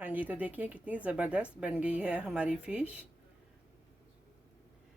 हाँ जी, तो देखिए कितनी ज़बरदस्त बन गई है हमारी फ़िश।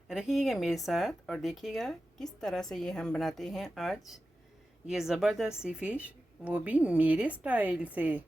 रहिएगा मेरे साथ और देखिएगा किस तरह से ये हम बनाते हैं आज ये ज़बरदस्त सी फ़िश, वो भी मेरे स्टाइल से।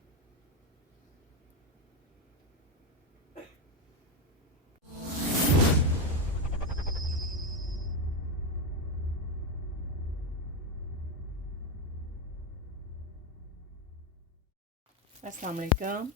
अस्सलाम वालेकुम,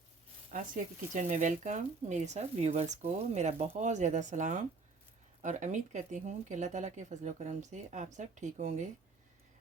आसिया की किचन में वेलकम। मेरे सब व्यूवर्स को मेरा बहुत ज़्यादा सलाम और उम्मीद करती हूँ कि अल्लाह ताला के फजल करम से आप सब ठीक होंगे।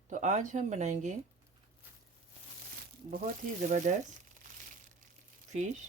तो आज हम बनाएंगे बहुत ही ज़बरदस्त फ़िश।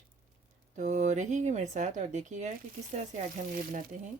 तो रहिएगा मेरे साथ और देखिएगा कि किस तरह से आज हम ये बनाते हैं।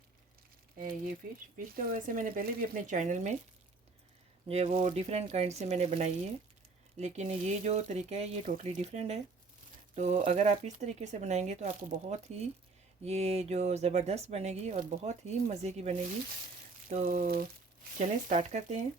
ये फ़िश तो वैसे मैंने पहले भी अपने चैनल में जो है वो डिफरेंट काइंड से मैंने बनाई है, लेकिन ये जो तरीका है ये टोटली डिफरेंट है। तो अगर आप इस तरीके से बनाएंगे तो आपको बहुत ही ये जो ज़बरदस्त बनेगी और बहुत ही मज़े की बनेगी। तो चलें स्टार्ट करते हैं।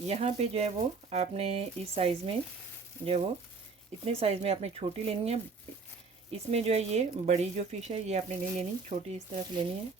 यहाँ पे जो है वो आपने इस साइज़ में जो है वो इतने साइज़ में आपने छोटी लेनी है। इसमें जो है ये बड़ी जो फ़िश है ये आपने नहीं लेनी, छोटी इस तरह से लेनी है,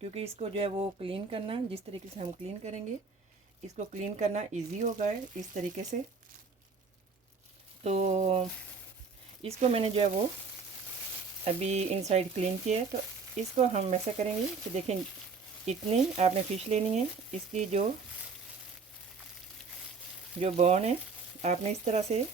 क्योंकि इसको जो है वो क्लीन करना जिस तरीके से हम क्लीन करेंगे इसको क्लीन करना इजी होगा इस तरीके से। तो इसको मैंने जो है वो अभी इनसाइड क्लीन किया है। तो इसको हम ऐसा करेंगे कि देखें इतनी आपने फ़िश लेनी है, इसकी जो जो बोन है आपने इस तरह से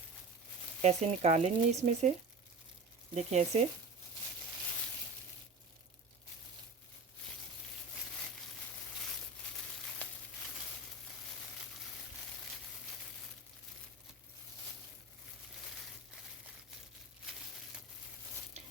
ऐसे निकाल लेनी है इसमें से। देखिए ऐसे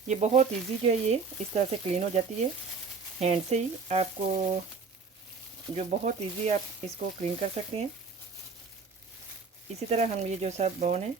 ये बहुत इजी जो है ये इस तरह से क्लीन हो जाती है हैंड से ही। आपको जो बहुत इजी आप इसको क्लीन कर सकते हैं। इसी तरह हम ये जो सब बोन है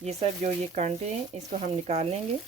ये सब जो ये कांटे हैं इसको हम निकाल लेंगे।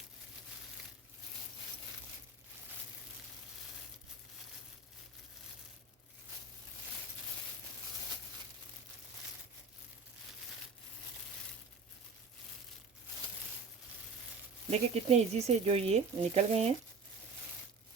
देखिए कितने इजी से जो ये निकल गए हैं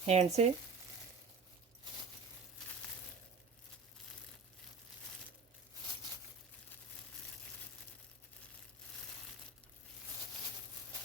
हैंड से।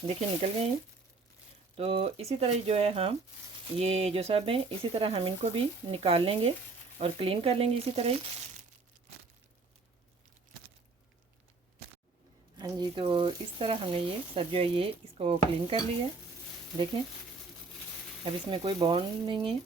देखिए निकल गए हैं। तो इसी तरह ही जो है हम ये जो सब हैं इसी तरह हम इनको भी निकाल लेंगे और क्लीन कर लेंगे इसी तरह ही। हाँ जी, तो इस तरह हमने ये सब जो है ये इसको क्लीन कर लिया है। देखें अब इसमें कोई बोन नहीं है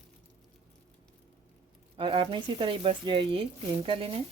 और आपने इसी तरह ही बस जो है ये क्लीन कर लेना है।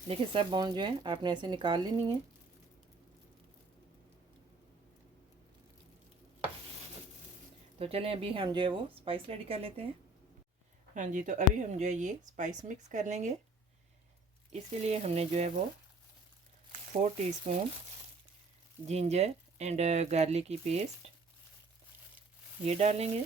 देखिए सब बोन जो है आपने ऐसे निकाल लेनी है। तो चलें अभी हम जो है वो स्पाइस रेडी कर लेते हैं। हाँ जी, तो अभी हम जो है ये स्पाइस मिक्स कर लेंगे। इसके लिए हमने जो है वो 4 टीस्पून जिंजर एंड गार्लिक की पेस्ट ये डालेंगे।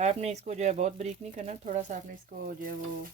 आपने इसको जो है बहुत बारीक नहीं करना, थोड़ा सा आपने इसको जो है वो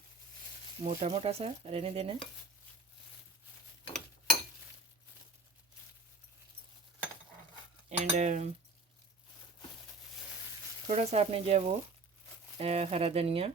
मोटा मोटा सा रहने देना है। एंड थोड़ा सा आपने जो है वो हरा धनिया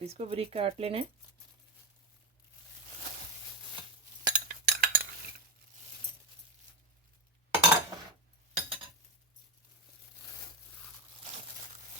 इसको बारीक काट लेना है।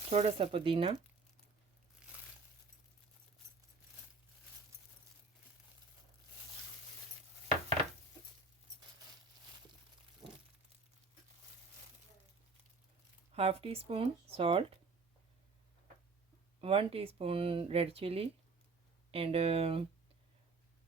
थोड़ा सा पुदीना, half teaspoon salt, 1 teaspoon red chilli and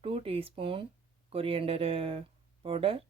2 teaspoon coriander powder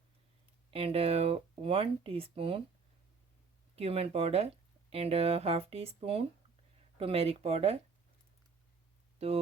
and 1 teaspoon cumin powder and half teaspoon turmeric powder. तो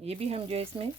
ये भी हम जो है इसमें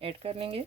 ऐड कर लेंगे।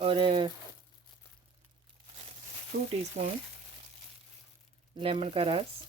और 2 टीस्पून लेमन का रस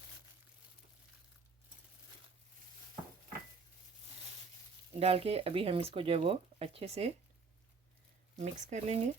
डाल के अभी हम इसको जो है वो अच्छे से मिक्स कर लेंगे।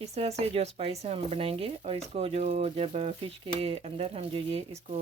इस तरह से जो स्पाइस हम बनाएंगे और इसको जो जब फ़िश के अंदर हम जो ये इसको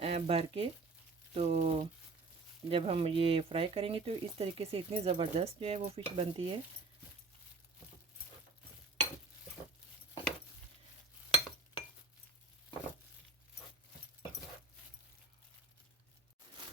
भर के तो जब हम ये फ्राई करेंगे तो इस तरीके से इतनी ज़बरदस्त जो है वो फ़िश बनती है।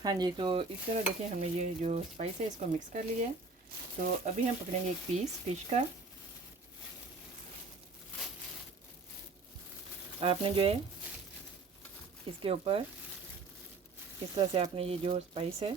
हाँ जी, तो इस तरह देखिए हमने ये जो स्पाइस है इसको मिक्स कर लिया है। तो अभी हम पकड़ेंगे एक पीस फ़िश का। आपने जो है इसके ऊपर इस तरह से आपने ये जो स्पाइस है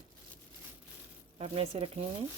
आपने ऐसे रखनी है।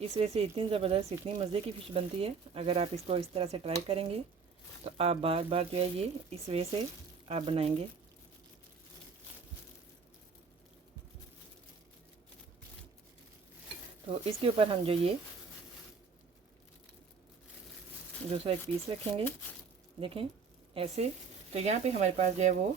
इस वजह से इतनी ज़बरदस्त इतनी मज़े की फ़िश बनती है। अगर आप इसको इस तरह से ट्राई करेंगे तो आप बार बार जो है ये इस वजह से आप बनाएंगे। तो इसके ऊपर हम जो ये दूसरा एक पीस रखेंगे, देखें ऐसे। तो यहाँ पे हमारे पास जो है वो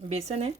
बेसन है,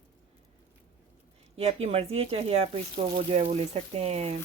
ये आपकी मर्ज़ी है, चाहे आप इसको वो जो है वो ले सकते हैं,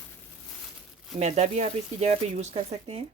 मैदा भी आप इसकी जगह पे यूज़ कर सकते हैं।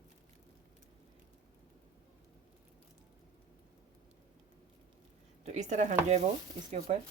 तो इस तरह हम जो है वो इसके ऊपर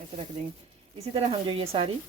ऐसे रख देंगे। इसी तरह हम जो ये सारी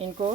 इनको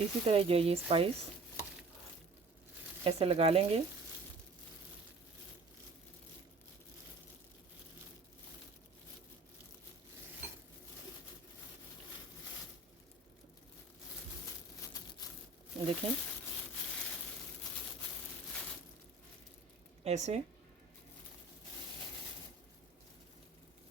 इसी तरह जो ये स्पाइस ऐसे लगा लेंगे। देखें ऐसे।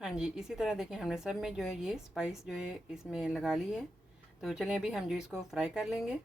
हाँ जी, इसी तरह देखें हमने सब में जो है ये स्पाइस जो है इसमें लगा ली है। तो चलें अभी हम जो इसको फ्राई कर लेंगे।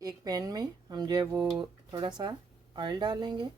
एक पैन में हम जो है वो थोड़ा सा ऑयल डाल लेंगे।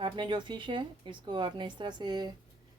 आपने जो फ़िश है इसको आपने इस तरह से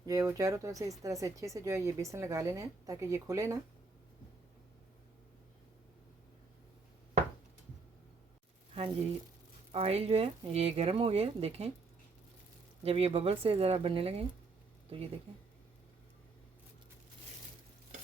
जो है वो चारों तरफ से इस तरह से अच्छे से जो है ये बेसन लगा लेना है ताकि ये खुले ना। हाँ जी, ऑयल जो है ये गर्म हो गया, देखें जब ये बबल से ज़रा बनने लगे तो ये देखें।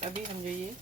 अभी हम जो ये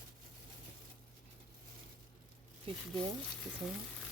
फ़िश जो है इसमें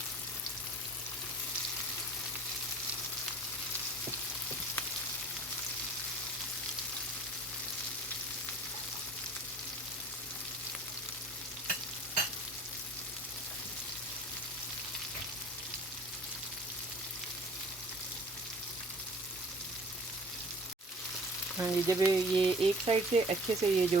हाँ जी, जब ये एक साइड से अच्छे से ये जो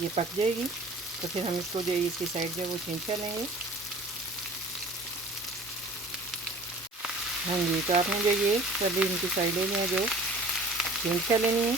ये पक जाएगी तो फिर हम इसको जो इसकी साइड जो है वो चेंज कर लेंगे। हाँ जी, तो आपने जो ये सभी इनकी साइडें जो हैं जो चेंज कर लेनी है।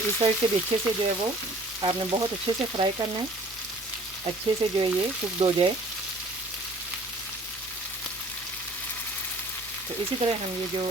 इस साइड से भी अच्छे से जो है वो आपने बहुत अच्छे से फ्राई करना है, अच्छे से जो है ये कुक हो जाए। तो इसी तरह हम ये जो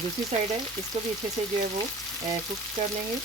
दूसरी साइड है इसको भी अच्छे से जो है वो कुक कर लेंगे।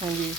हाँ जी,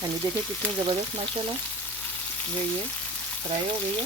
हाँ जी, देखिए कितनी ज़बरदस्त माशाल्लाह जो ये फ्राई हो गई है।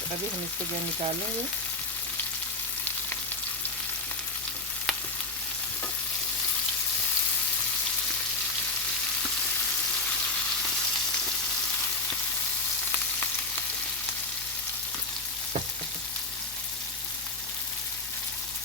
तो अभी हम इसको जो है निकाल लेंगे।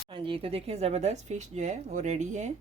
हाँ जी, तो देखिए ज़बरदस्त फ़िश जो है वो रेडी है।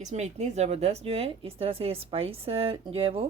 इसमें इतनी ज़बरदस्त जो है इस तरह से स्पाइस जो है वो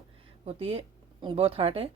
होती है, बहुत हार्ड है।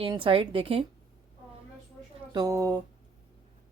इनसाइड देखें तो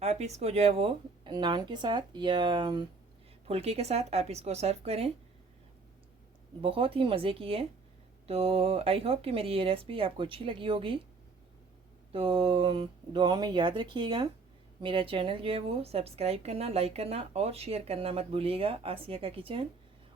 आप इसको जो है वो नान के साथ या फुल्के के साथ आप इसको सर्व करें, बहुत ही मज़े की है। तो आई होप कि मेरी ये रेसिपी आपको अच्छी लगी होगी। तो दुआओं में याद रखिएगा। मेरा चैनल जो है वो सब्सक्राइब करना, लाइक करना और शेयर करना मत भूलिएगा। आसिया का किचन।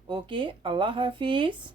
ओके, अल्लाह हाफिज़।